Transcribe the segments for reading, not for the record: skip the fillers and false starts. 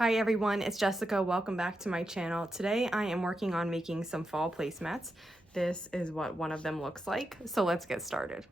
Hi everyone, it's Jessica. Welcome back to my channel. Today I am working on making some fall placemats. This is what one of them looks like, so let's get started.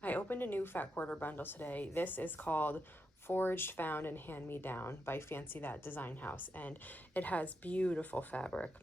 I opened a new fat quarter bundle today. This is called Foraged, Found, and Hand Me Down by Fancy That Design House, and it has beautiful fabric.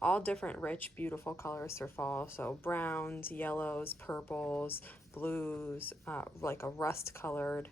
All different rich, beautiful colors for fall, so browns, yellows, purples, blues, like a rust colored,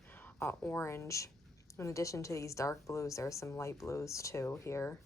orange. In addition to these dark blues, there are some light blues too here.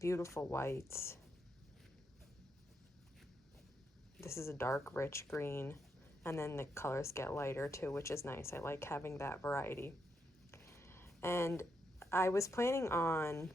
Beautiful whites. This is a dark, rich green. And then the colors get lighter too, which is nice. I like having that variety. And I was planning on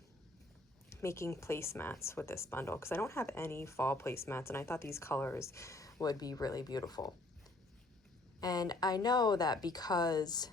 making placemats with this bundle because I don't have any fall placemats, and I thought these colors would be really beautiful. And I know that because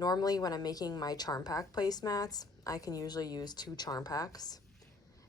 normally when I'm making my charm pack placemats, I can usually use 2 charm packs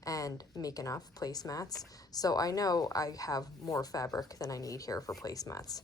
and make enough placemats. So I know I have more fabric than I need here for placemats.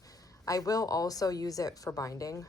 I will also use it for binding,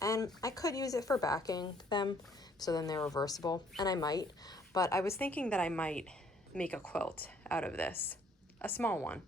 and I could use it for backing them, so then they're reversible, and I might, but I was thinking that I might make a quilt out of this, a small one.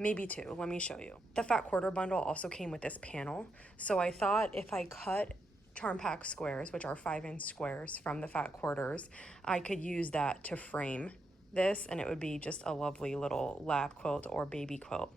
Maybe 2, let me show you. The fat quarter bundle also came with this panel, so I thought if I cut charm pack squares, which are 5-inch squares from the fat quarters, I could use that to frame this, and it would be just a lovely little lap quilt or baby quilt.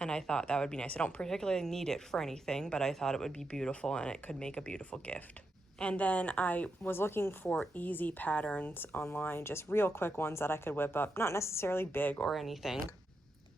And I thought that would be nice. I don't particularly need it for anything, but I thought it would be beautiful and it could make a beautiful gift. And then I was looking for easy patterns online, just real quick ones that I could whip up, not necessarily big or anything.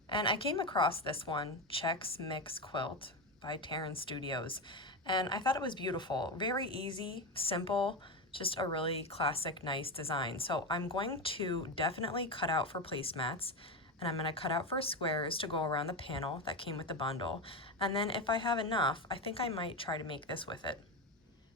And I came across this one, Chex Mix Quilt by Terran Studios, and I thought it was beautiful. Very easy, simple, just a really classic, nice design. So I'm going to definitely cut out for placemats, and I'm going to cut out for squares to go around the panel that came with the bundle. And then if I have enough, I think I might try to make this with it.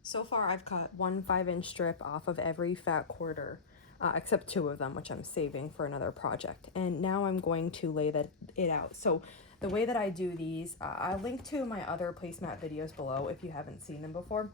So far I've cut 1 5-inch strip off of every fat quarter. Except 2 of them, which I'm saving for another project. And now I'm going to lay it out. So the way that I do these, I'll link to my other placemat videos below if you haven't seen them before.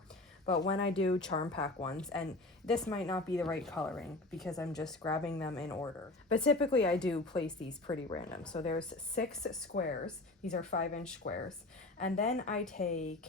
But when I do charm pack ones, and this might not be the right coloring because I'm just grabbing them in order. But typically I do place these pretty random. So there's 6 squares. These are 5-inch squares. And then I take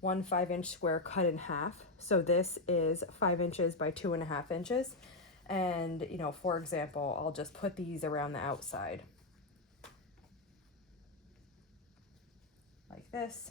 1 5-inch square cut in half. So this is 5 inches by 2.5 inches. And, you know, for example, I'll just put these around the outside like this.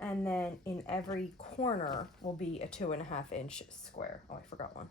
And then in every corner will be a 2.5-inch square. Oh, I forgot one.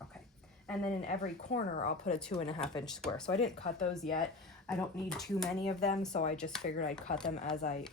Okay. And then in every corner, I'll put a 2.5-inch square. So I didn't cut those yet. I don't need too many of them, so I just figured I'd cut them as I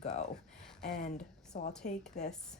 go. And so I'll take this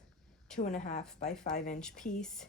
2.5 by 5-inch piece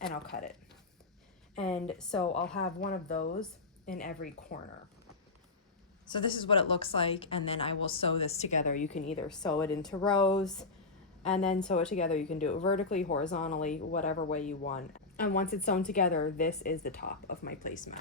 and I'll cut it. And so I'll have one of those in every corner. So this is what it looks like, and then I will sew this together. You can either sew it into rows and then sew it together. You can do it vertically, horizontally, whatever way you want. And once it's sewn together, this is the top of my placemat.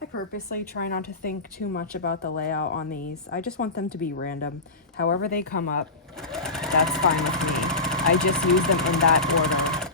I purposely try not to think too much about the layout on these. I just want them to be random. However they come up, that's fine with me. I just use them in that order.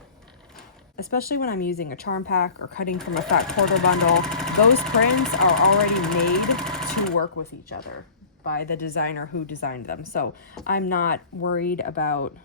Especially when I'm using a charm pack or cutting from a fat quarter bundle, those prints are already made to work with each other by the designer who designed them. So I'm not worried about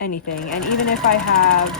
anything. And even if I have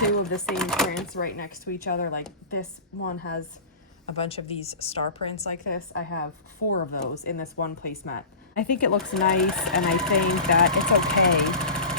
2 of the same prints right next to each other, like this one has a bunch of these star prints like this. I have 4 of those in this one placemat. I think it looks nice, and I think that it's okay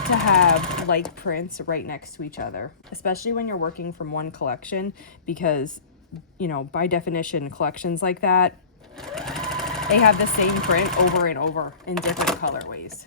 to have like prints right next to each other, especially when you're working from one collection, because, you know, by definition, collections like that, they have the same print over and over in different colorways.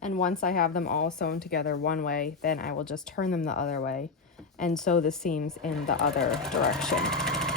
And once I have them all sewn together one way, then I will just turn them the other way and sew the seams in the other direction.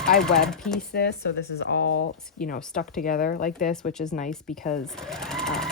I web piece this, so this is all, you know, stuck together like this, which is nice because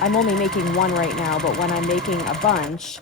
I'm only making one right now, but when I'm making a bunch,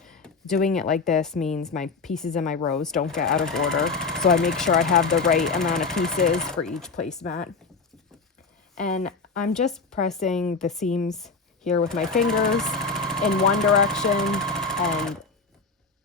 Doing it like this means my pieces in my rows don't get out of order, so I make sure I have the right amount of pieces for each placemat. And I'm just pressing the seams here with my fingers in one direction and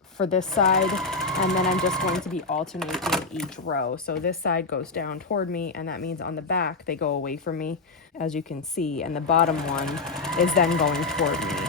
for this side, and then I'm just going to be alternating each row. So this side goes down toward me, and that means on the back they go away from me, as you can see, and the bottom one is then going toward me.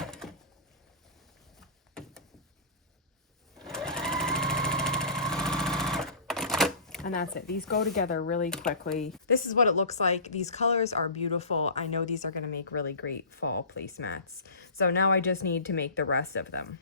And that's it. These go together really quickly. This is what it looks like. These colors are beautiful. I know these are going to make really great fall placemats. So now I just need to make the rest of them.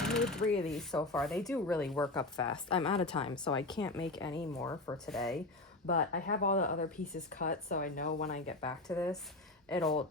I made 3 of these so far. They do really work up fast. I'm out of time, so I can't make any more for today. But I have all the other pieces cut, so I know when I get back to this, it'll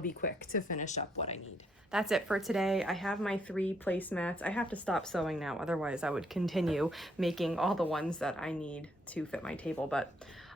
be quick to finish up what I need. That's it for today. I have my 3 placemats. I have to stop sewing now, otherwise I would continue making all the ones that I need to fit my table, but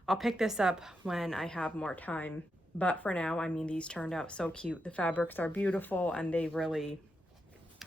I'll pick this up when I have more time. But for now, I mean, these turned out so cute. The fabrics are beautiful and they really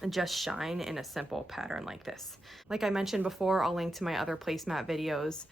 just shine in a simple pattern like this. Like I mentioned before, I'll link to my other placemat videos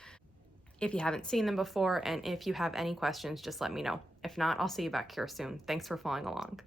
if you haven't seen them before, and if you have any questions, just let me know. If not, I'll see you back here soon. Thanks for following along.